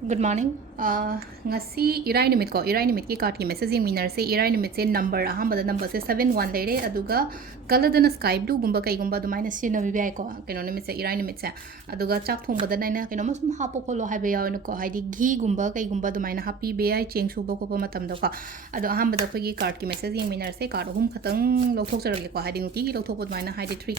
Good morning. Ngasi irai numit ko irai numit ki card ki messaging winner se irai numit se number ahambada number se 71 leire aduga kaladana sky blue gumba kai gumba dumaina sina bi ai ko keno numit se irai numit se aduga chak thong bada naina keno masum hapo ko lo hai be yaw no ko haidi ghi gumba kai gumba dumaina happy be ai cheng su bo ko matam do ko adu ahambada ko ki card ki messaging winner se card hum khatang lokthok sarage ko haidi nuti ki lokthok bod maina haidi 3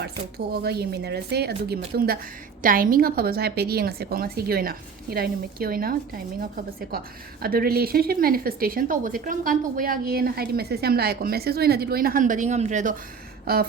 cards lokthok ga yeng winner se adugi matungda timing of habas hai pe di ngase ko ngasi gi oina irai numit ki oina timing of habas se ko adu relationship manifestation to bose kram kan to boya ge na haidi message yam lai ko message oina di loina han bading am do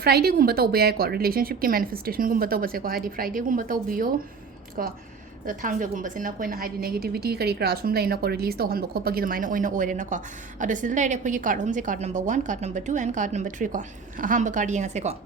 friday gumba to boya ko relationship ki manifestation gumba to bose ko haidi friday gumba to biyo ko thangja gumba se na koina haidi negativity kari classroom laina ko release to han bo khopa gi maina oina oire na ko adu sil lai re ko gi card home se card number 1 card number 2 and card number 3 ko ahamba card yenga se ko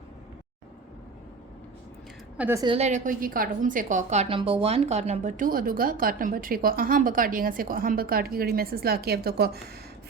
अदो सिदा लेरे कोई की card हम से को card number 1 card number 2 अदुगा card number 3 को अहम कार्ड येंगा से को अहम कार्ड की गड़ी मैसेज ला के अब तो को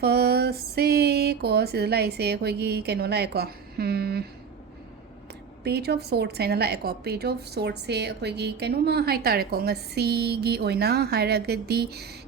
फर्स्ट से को सिदा लाई से कोई की केनो लाई को पेज ऑफ सोर्ट्स है ना लाइक पेज ऑफ सोर्ट्स से अखोगी कनोमा हाई तारे को ngasi ओइना हाइरगदी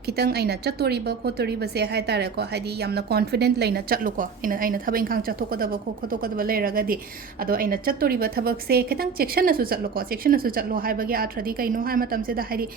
खितंग आइना चतोरीब खोतोरीब से हाई तारे को हाइदी यामना कॉन्फिडेंट लेना चटलो को आइना आइना थबे इंखांग चथोकदब खो खोतोकदब लेरगदी अदो आइना चतोरीब थबक से खितंग सेक्शन नसु चटलो को सेक्शन नसु चटलो हाइबगे आथ्रदी कइनो हाइ मतम से दा हाइदी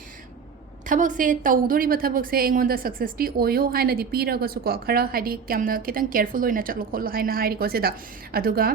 थबक से तौदोरीब थबक से एंगोंदा सक्सेस टी ओयो हाइना दी पीरगसु को खरा हाइदी क्यामना खितंग केयरफुल ओइना चटलो खोलो हाइना हाइदी को सेदा अदुगा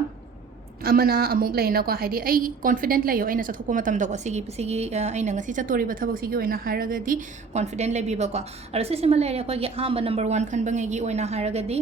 अमना अमुक लेना को हाइदी आई कॉन्फिडेंट लेयो आइना चथोको मतम दको सिगी आइना ngasi चतोरीब थबक सिगी ओइना हारगदी कॉन्फिडेंट लेबीबा को अर से सिमा लेरे को गे आम नंबर 1 खनबंगेगी ओइना हारगदी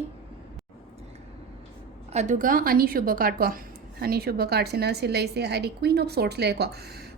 अदुगा अनिशुभ कार्ड को अनिशुभ कार्ड सिना सिलाई से हाइदी क्वीन ऑफ सोर्ट्स ले को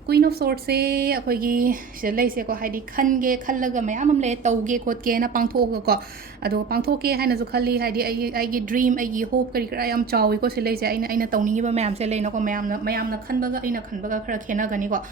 क्वीन ऑफ सोर्ट्स से अखोगी सिलाई से को हाइदी खनगे खल्लगा मयाम ले तौगे खोतगे ना पांगथोग को अदो पांगथोके हाइना जो खल्ली हाइदी आई ड्रीम आई होप करी करा याम चावी को सिलाई से आइना तौनिंगिबा मयाम से लेनो को मयाम खनबगा आइना खनबगा खरा खेना गनी को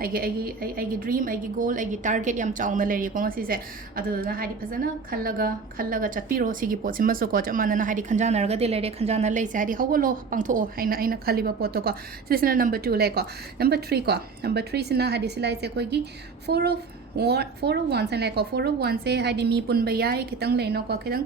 आई dream I goal I target याम चावना लेरी को ngasi से अदो हाइदी फजना खल्लगा चट्पीरो सिगी पोसिम सो को चमाना हाइदी खंजानरगा दे लेरे खंजाना ले से हाइदी हवलो पांगथो आइना खलिबा पोतो को सिसना नंबर 2 ले को नंबर 3 को नंबर 3 सिना हाइदी सिलाई से कोई 4 of 1 से लाइक 4 of 1 से हाइदी मी पुनबा याई खितंग लेनो को खितंग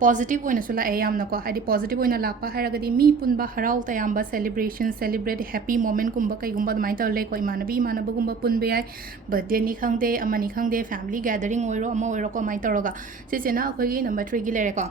पॉजिटिव ओइना सुला एयाम नको हाइदी पॉजिटिव ओइना लापा हारगदी मी पुनबा हराउ तयाम्बा सेलिब्रेशन सेलिब्रेट हैप्पी मोमेंट कुंबा कई गुंबा दमाइ तौ ले को इमानबी गुंबा पुनबा याई बर्थडे नि खंगदे अमनि खंगदे फैमिली गैदरिंग ओइरो अमा ओइरो को माइ तौरगा सिसेना अखोगी नंबर 3 गी लेरे को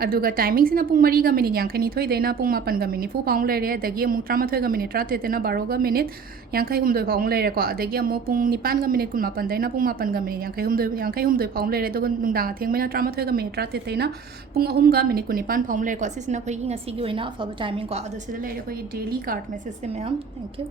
अदुगा टाइमिंग सिना पुंग मरी गा मिनिट यांखैनि थोइ देना पुंग मापन गा मिनिट फु पाउंग लेरे दगी अमु 13 गा मिनिट 13 तेना 12 गा मिनिट यांखै हुमदोइ पाउंग लेरे को अदगी अमु पुंग 9 गा मिनिट कुन मापन देना पुंग मापन गा मिनिट यांखै हुमदोइ पाउंग लेरे दगन नुंदांगा थेंगमेना 13 गा मिनिट 13 तेना पुंग 3 गा मिनिट कुन 9 पाउंग लेरे को सिसना खोइ ngasi gi oina afaba timing को अदो सिदा लेरे को डेली कार्ड मैसेज से मैम थैंक यू